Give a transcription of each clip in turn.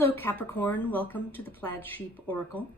Hello Capricorn, welcome to the Plaid Sheep Oracle.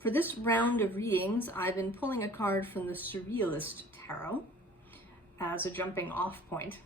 For this round of readings, I've been pulling a card from the Surrealist Tarot as a jumping off point.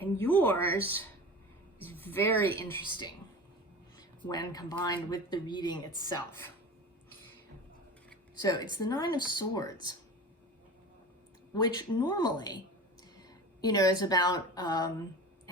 And yours is very interesting when combined with the reading itself. So it's the Nine of Swords, which normally, is about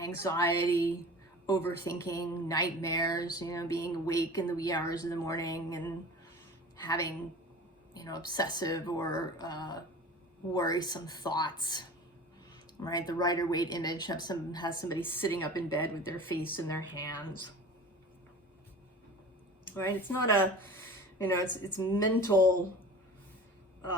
anxiety, overthinking, nightmares, being awake in the wee hours of the morning and having, obsessive or worrisome thoughts, right? The Rider-Waite image has somebody sitting up in bed with their face in their hands, right? It's not a, it's mental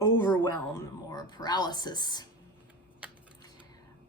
overwhelm or paralysis.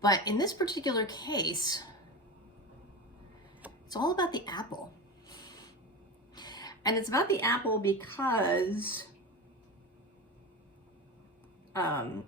But in this particular case, it's all about the apple. And it's about the apple because I'm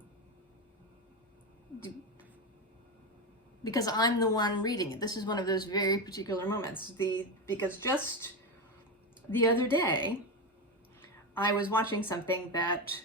the one reading it. This is one of those very particular moments. Because just the other day, I was watching something that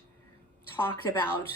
talked about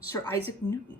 Sir Isaac Newton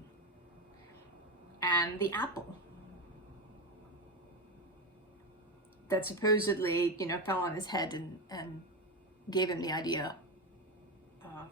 and the apple that supposedly, fell on his head and gave him the idea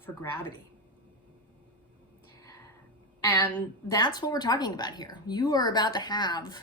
for gravity. And that's what we're talking about here. You are about to have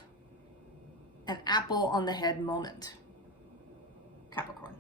an apple on the head moment, Capricorn.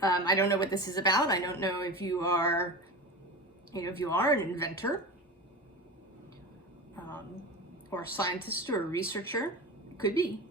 I don't know what this is about. I don't know if you are, if you are an inventor, or a scientist or a researcher. It could be.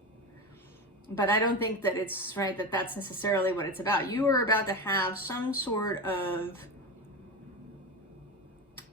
But I don't think that it's right that that's necessarily what it's about. You are about to have some sort of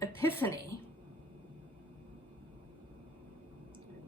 epiphany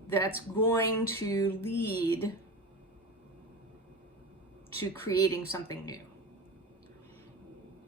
that's going to lead to creating something new.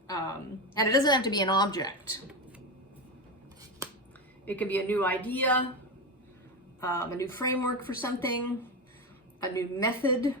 And it doesn't have to be an object. It could be a new idea, a new framework for something, a new method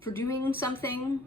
for doing something.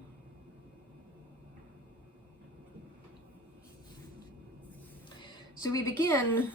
So we begin,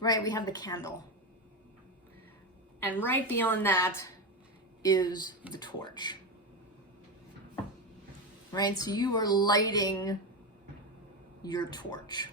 right, we have the candle. And right beyond that is the torch. Right, so you are lighting your torch.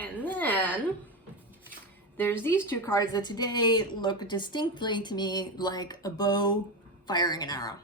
And then there's these two cards that today look distinctly to me like a bow firing an arrow.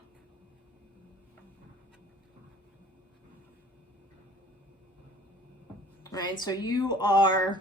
Right, so you're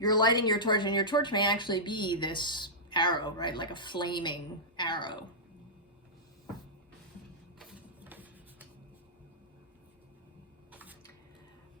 lighting your torch, and your torch may actually be this arrow, right, like a flaming arrow.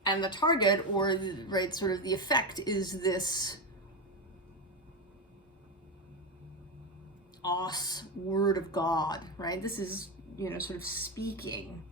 And the target, or right, sort of the effect, is this os, word of God, right? This is, sort of speaking,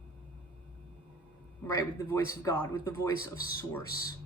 right, with the voice of God, with the voice of source.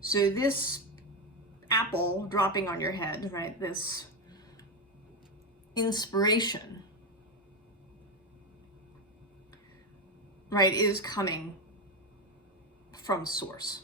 So this apple dropping on your head, right, this inspiration, right, is coming from source,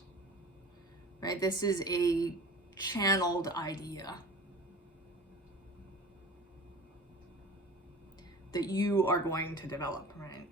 right? This is a channeled idea that you are going to develop, right?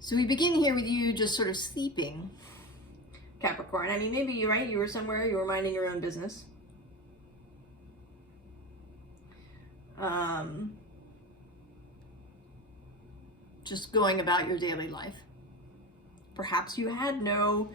So we begin here with you just sort of sleeping, Capricorn. I mean, maybe you're right, you were somewhere, you were minding your own business. Just going about your daily life. Perhaps you had no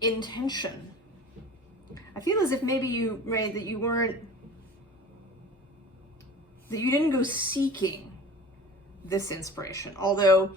intention. I feel as if maybe you, right, that you didn't go seeking this inspiration. Although,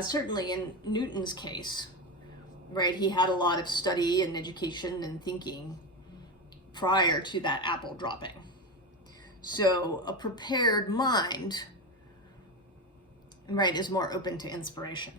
certainly in Newton's case, right, he had a lot of study and education and thinking prior to that apple dropping. So a prepared mind, right, is more open to inspiration.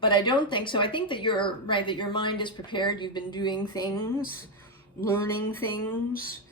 But I don't think so. I think that you're right, that your mind is prepared. You've been doing things, learning things,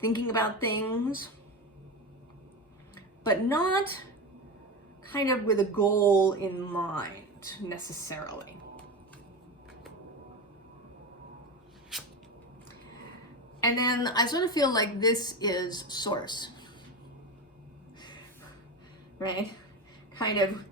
thinking about things, but not kind of with a goal in mind necessarily. And then I sort of feel like this is source, right? Kind of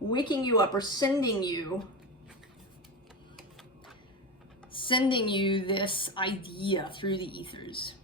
waking you up or sending you this idea through the ethers.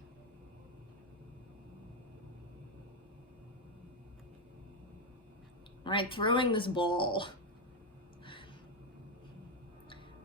Right? Throwing this ball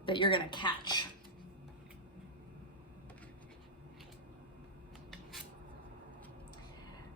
that you're going to catch.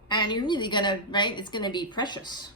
And you're really gonna, right, it's gonna be precious.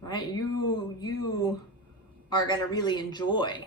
Right? You are gonna really enjoy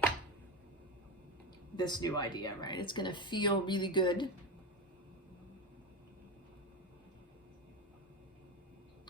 this new idea, right? It's gonna feel really good.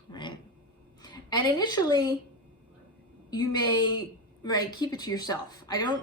Right? And initially, you may, right, keep it to yourself. I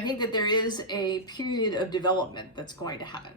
think that there is a period of development that's going to happen.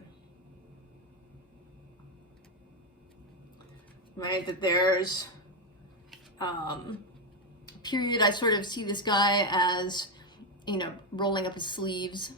Right, that there's a period, I sort of see this guy as, rolling up his sleeves,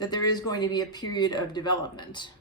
that there is going to be a period of development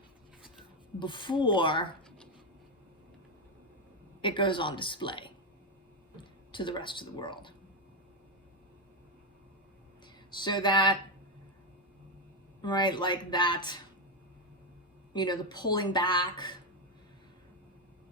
before it goes on display to the rest of the world. So that, right, like that, the pulling back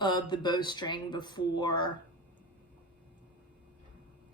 of the bowstring before,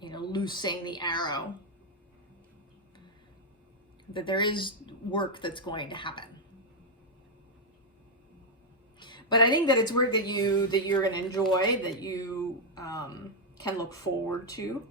loosing the arrow, that there is work that's going to happen. But I think that it's work that you're going to enjoy, that you can look forward to,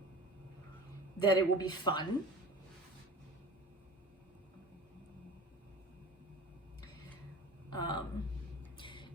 that it will be fun.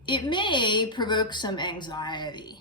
It may provoke some anxiety.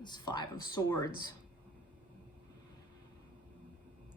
This 5 of Swords.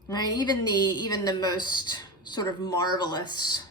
Right? Even the most sort of marvelous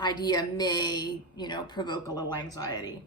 idea may, provoke a little anxiety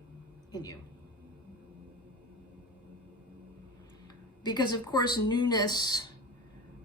in you. Because of course newness,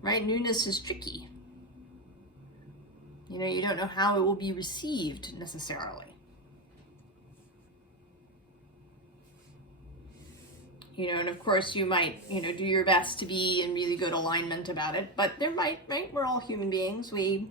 right? Newness is tricky. You don't know how it will be received necessarily. And of course you might, do your best to be in really good alignment about it, but there might, right? We're all human beings. We're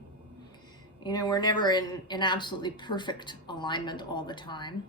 never in absolutely perfect alignment all the time.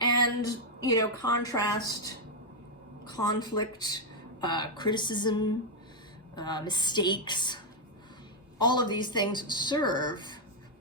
And, contrast, conflict, criticism, mistakes, all of these things serve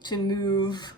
to move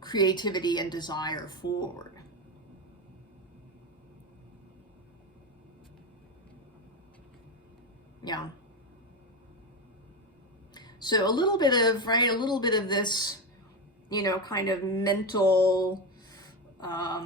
creativity and desire forward. Yeah. So a little bit of this, kind of mental, I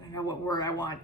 don't know what word I want.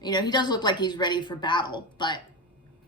He does look like he's ready for battle, but,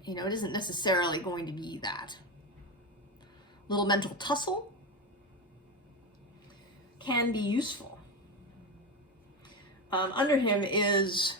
it isn't necessarily going to be that. A little mental tussle can be useful. Under him is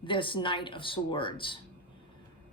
this Knight of Swords,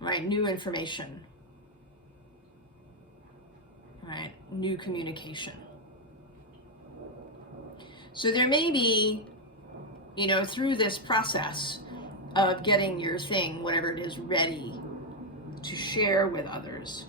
right? New information, right? New communication. So there may be, through this process of getting your thing, whatever it is, ready to share with others,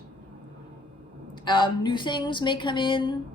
new things may come in.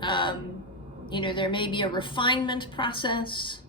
There may be a refinement process.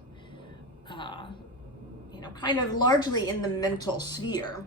Kind of largely in the mental sphere.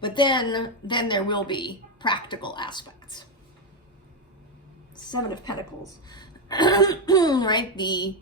But then there will be practical aspects. 7 of Pentacles. right, the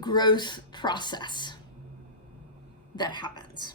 growth process that happens.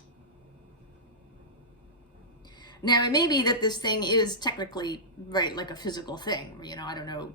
Now, it may be that this thing is technically, right, like a physical thing. You know, I don't know,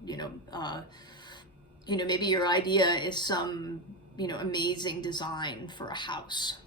maybe your idea is some, amazing design for a house.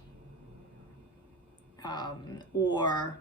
Or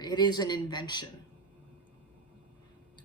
it is an invention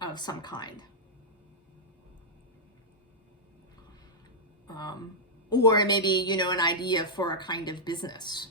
of some kind. Or it may be, an idea for a kind of business.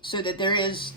So that there is,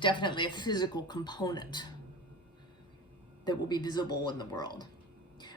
definitely a physical component that will be visible in the world.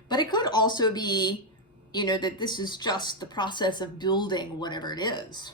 But it could also be, that this is just the process of building whatever it is.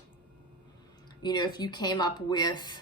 If you came up with,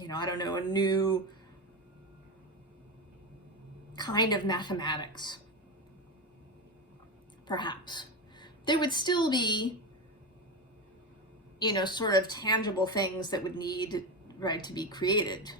I don't know, a new kind of mathematics, perhaps, there would still be, sort of tangible things that would need, right, to be created.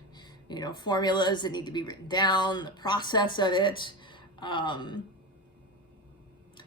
Formulas that need to be written down, the process of it.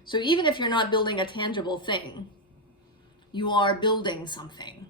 So even if you're not building a tangible thing, you are building something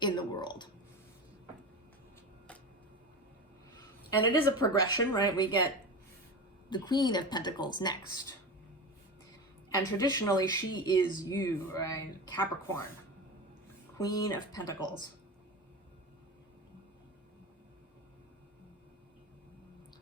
in the world. And it is a progression, right? We get the Queen of Pentacles next. And traditionally, she is you, right? Capricorn, Queen of Pentacles.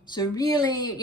So really,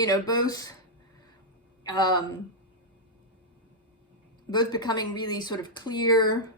both becoming really sort of clear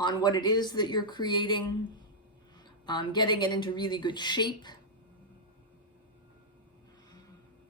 on what it is that you're creating, getting it into really good shape,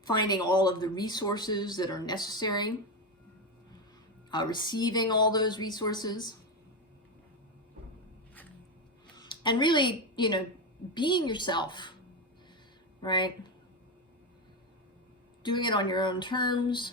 finding all of the resources that are necessary, receiving all those resources, and really, being yourself, right? Doing it on your own terms,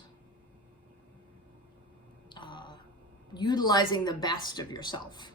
utilizing the best of yourself.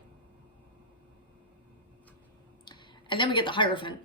And then we get the Hierophant.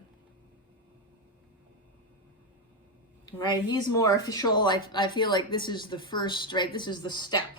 Right, he's more official. I feel like this is the first, right, this is the step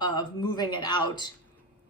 of moving it out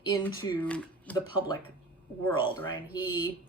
into the public world, right? He,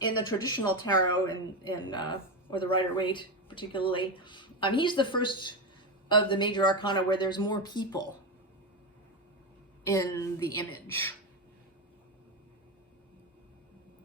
in the traditional tarot, or the Rider-Waite particularly, he's the first of the major arcana where there's more people in the image.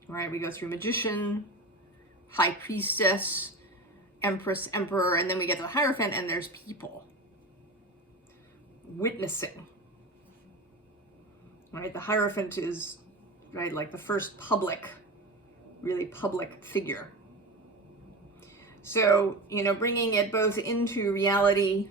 Right, we go through Magician, High Priestess, Empress, Emperor, and then we get to the Hierophant, and there's people witnessing. Right, the Hierophant is, right, like the first public, really public figure. So, bringing it both into reality,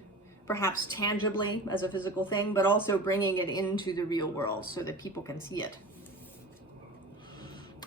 perhaps tangibly as a physical thing, but also bringing it into the real world so that people can see it.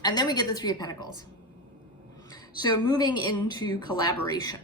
And then we get the Three of Pentacles. So moving into collaboration.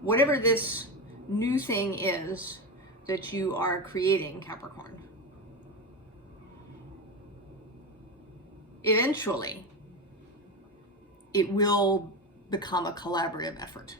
Whatever this new thing is that you are creating, Capricorn, eventually it will become a collaborative effort.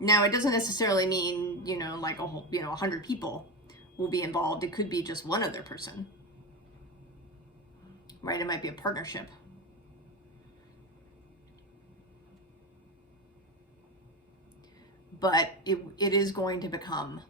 Now, it doesn't necessarily mean, like a whole, 100 people will be involved. It could be just one other person, right? It might be a partnership. But it is going to become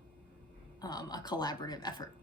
a collaborative effort.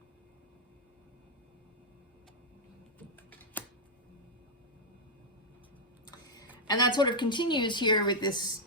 And that sort of continues here with this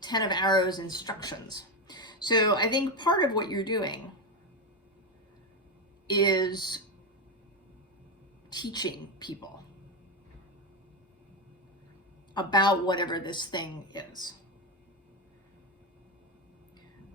10 of Arrows instructions. So I think part of what you're doing is teaching people about whatever this thing is.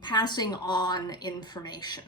Passing on information.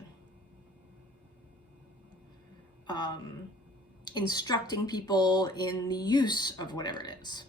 Instructing people in the use of whatever it is.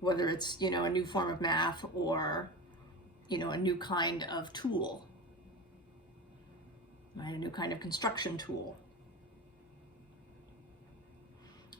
Whether it's, a new form of math or, a new kind of tool, right? A new kind of construction tool.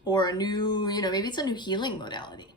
or a new, you know, maybe it's a new healing modality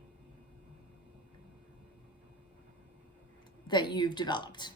that you've developed.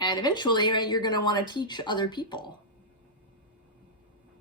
And eventually, right, you're going to want to teach other people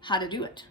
how to do it.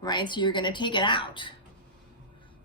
Right? So you're going to take it out.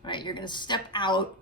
Right? You're going to step out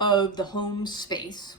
of the home space,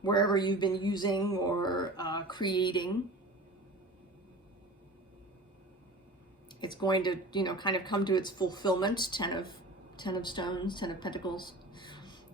wherever you've been using or creating. It's going to, you know, kind of come to its fulfillment. 10 of stones, 10 of pentacles.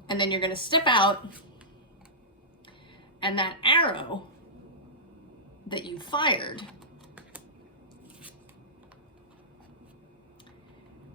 And then you're going to step out, and that arrow that you fired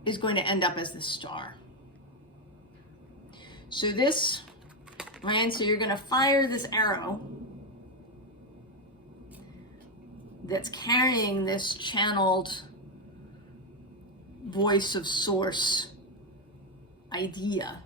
is going to end up as the star. So this, right, so you're going to fire this arrow that's carrying this channeled voice of source idea.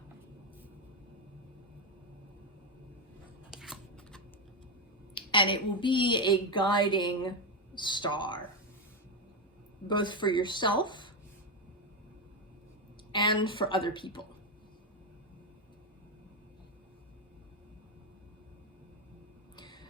And it will be a guiding star, both for yourself and for other people.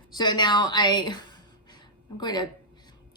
So now I'm going to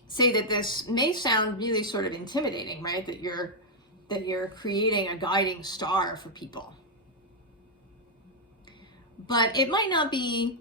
say that this may sound really sort of intimidating, right? That you're creating a guiding star for people. But it might not be,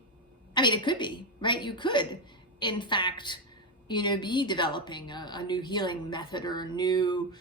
I mean, it could be, right? You could, in fact, you know, be developing a new healing method or a new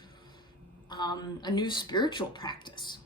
spiritual practice,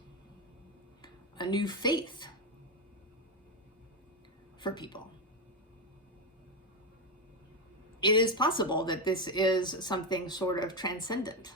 a new faith for people. It is possible that this is something sort of transcendent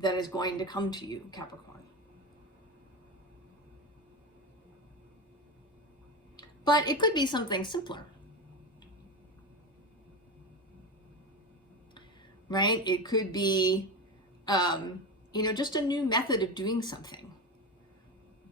that is going to come to you, Capricorn. But it could be something simpler, right? It could be, you know, just a new method of doing something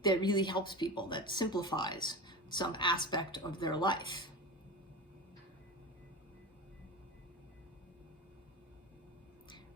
that really helps people, that simplifies some aspect of their life.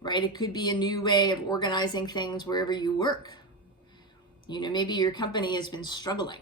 Right? It could be a new way of organizing things wherever you work. You know, maybe your company has been struggling.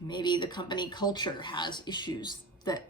Maybe the company culture has issues that,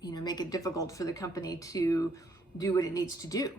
you know, make it difficult for the company to do what it needs to do.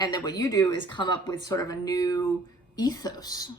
And then what you do is come up with sort of a new ethos,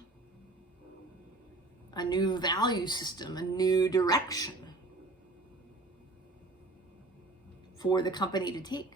a new value system, a new direction for the company to take.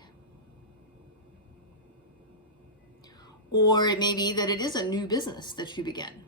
Or it may be that it is a new business that you begin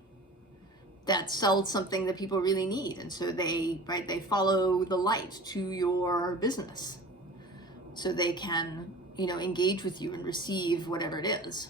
that sells something that people really need, and so they follow the light to your business so they can, you know, engage with you and receive whatever it is.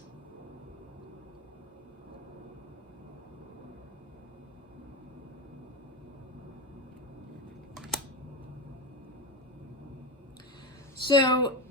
So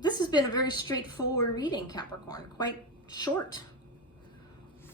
this has been a very straightforward reading, Capricorn, quite short.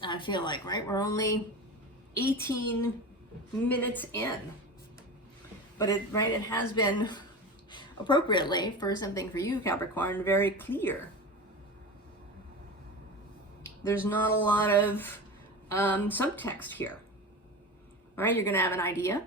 I feel like, right? We're only 18 minutes in, but it has been appropriately for something for you, Capricorn, very clear. There's not a lot of subtext here. All right, you're going to have an idea.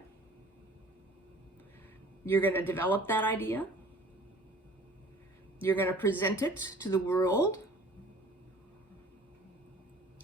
You're going to develop that idea. You're going to present it to the world.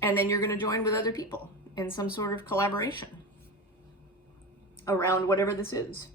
And then you're going to join with other people in some sort of collaboration around whatever this is.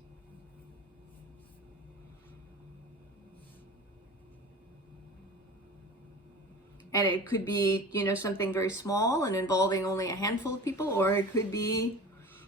And it could be, you know, something very small and involving only a handful of people, or it could be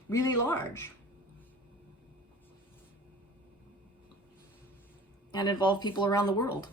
really large and involve people around the world.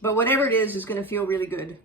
But whatever it is going to feel really good.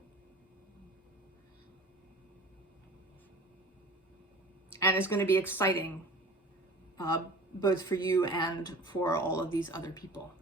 And it's going to be exciting, both for you and for all of these other people.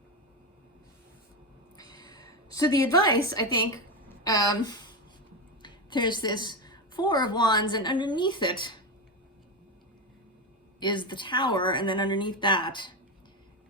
So the advice, I think, there's this Four of Wands, and underneath it is the Tower, and then underneath that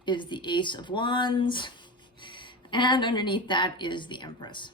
is the Ace of Wands, and underneath that is the Empress.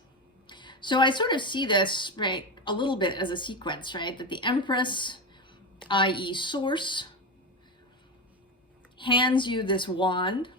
So I sort of see this, right, a little bit as a sequence, right, that the Empress, i.e. Source, hands you this wand,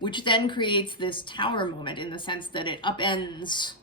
which then creates this Tower moment in the sense that it upends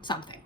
something.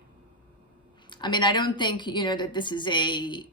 I mean, I don't think, that this is a,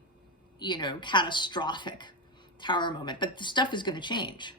catastrophic Tower moment, but the stuff is going to change,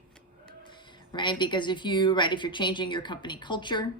right? Because if you're changing your company culture,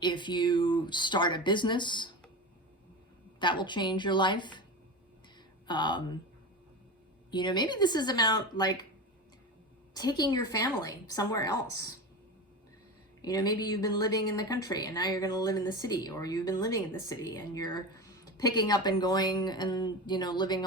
if you start a business, that will change your life. Maybe this is about like taking your family somewhere else. Maybe you've been living in the country and now you're going to live in the city, or you've been living in the city and you're picking up and going and, living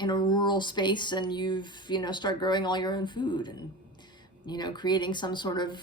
in a rural space, and you've, start growing all your own food and, creating some sort of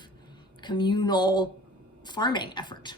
communal farming effort.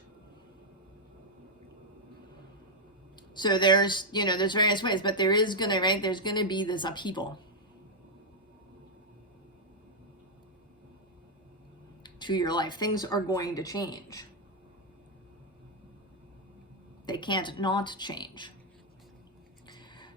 So there's various ways, but there's going to be this upheaval to your life. Things are going to change. They can't not change.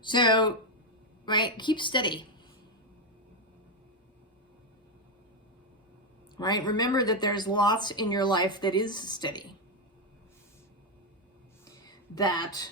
So, keep steady. Right? Remember that there's lots in your life that is steady. That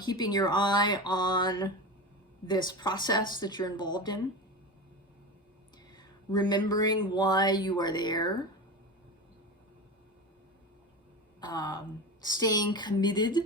keeping your eye on this process that you're involved in, remembering why you are there, staying committed.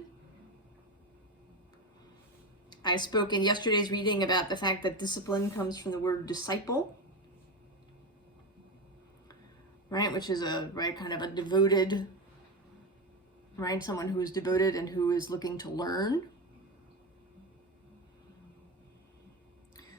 I spoke in yesterday's reading about the fact that discipline comes from the word disciple, right? Which is kind of a devoted, right? Someone who is devoted and who is looking to learn.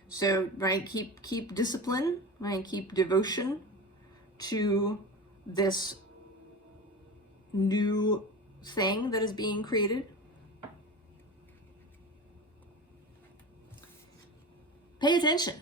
So, keep discipline, keep devotion to this new thing that is being created. Pay attention,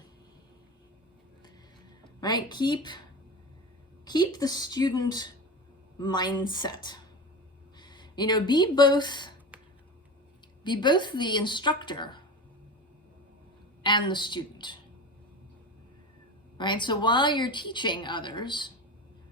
right? Keep the student mindset. Be both the instructor and the student, right? So while you're teaching others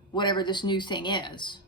whatever this new thing is,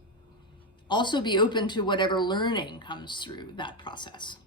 also be open to whatever learning comes through that process,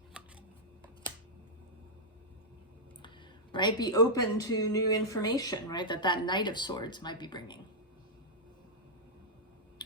right? Be open to new information, right, that Knight of Swords might be bringing.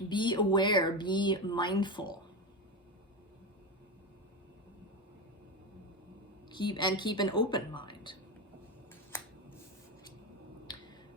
Be aware, be mindful. Keep an open mind.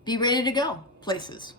Be ready to go places.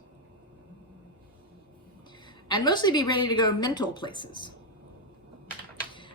And mostly be ready to go mental places.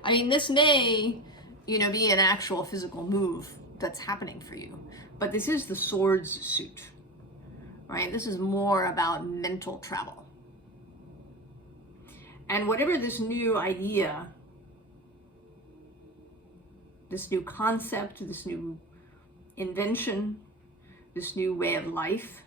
I mean, this may, be an actual physical move that's happening for you, but this is the Swords suit, right? This is more about mental travel. And whatever this new idea, this new concept, this new invention, this new way of life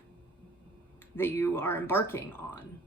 that you are embarking on,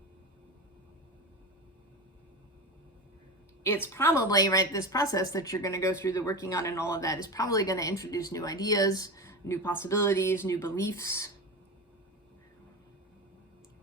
it's probably, this process that you're going to go through, the working on and all of that, is probably going to introduce new ideas, new possibilities, new beliefs.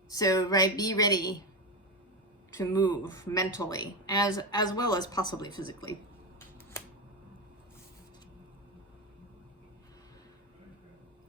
So, be ready to move mentally as well as possibly physically.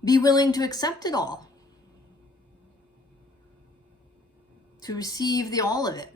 Be willing to accept it all, to receive all of it.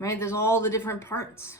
Right? There's all the different parts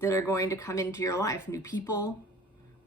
that are going to come into your life. New people,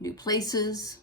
new places.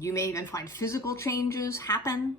You may even find physical changes happen.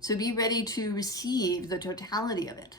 So be ready to receive the totality of it.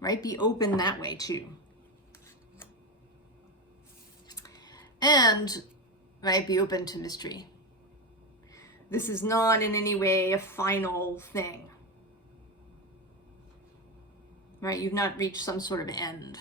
right? Be open that way too. And, right, be open to mystery. This is not in any way a final thing. Right? You've not reached some sort of end.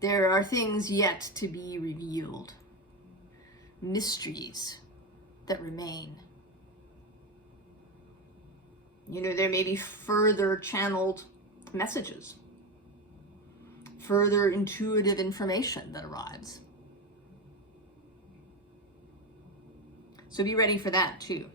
There are things yet to be revealed. Mysteries that remain. You know, there may be further channeled messages, further intuitive information that arrives. So be ready for that too.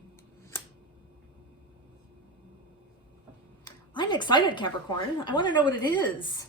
I'm excited, Capricorn. I want to know what it is.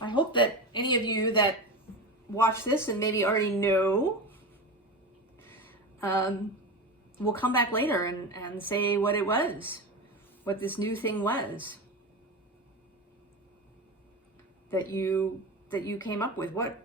I hope that any of you that watch this and maybe already know will come back later and say what it was, what this new thing was that you came up with. What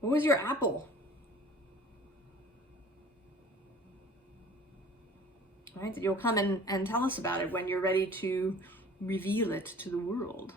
was your apple? Right? That you'll come and tell us about it when you're ready to reveal it to the world.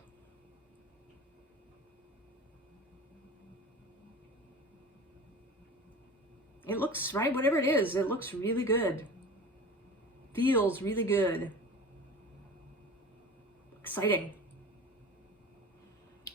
It looks, right, whatever it is, it looks really good. Feels really good. Exciting.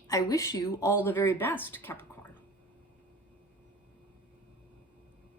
I wish you all the very best, Capricorn.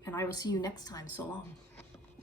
And I will see you next time. So long.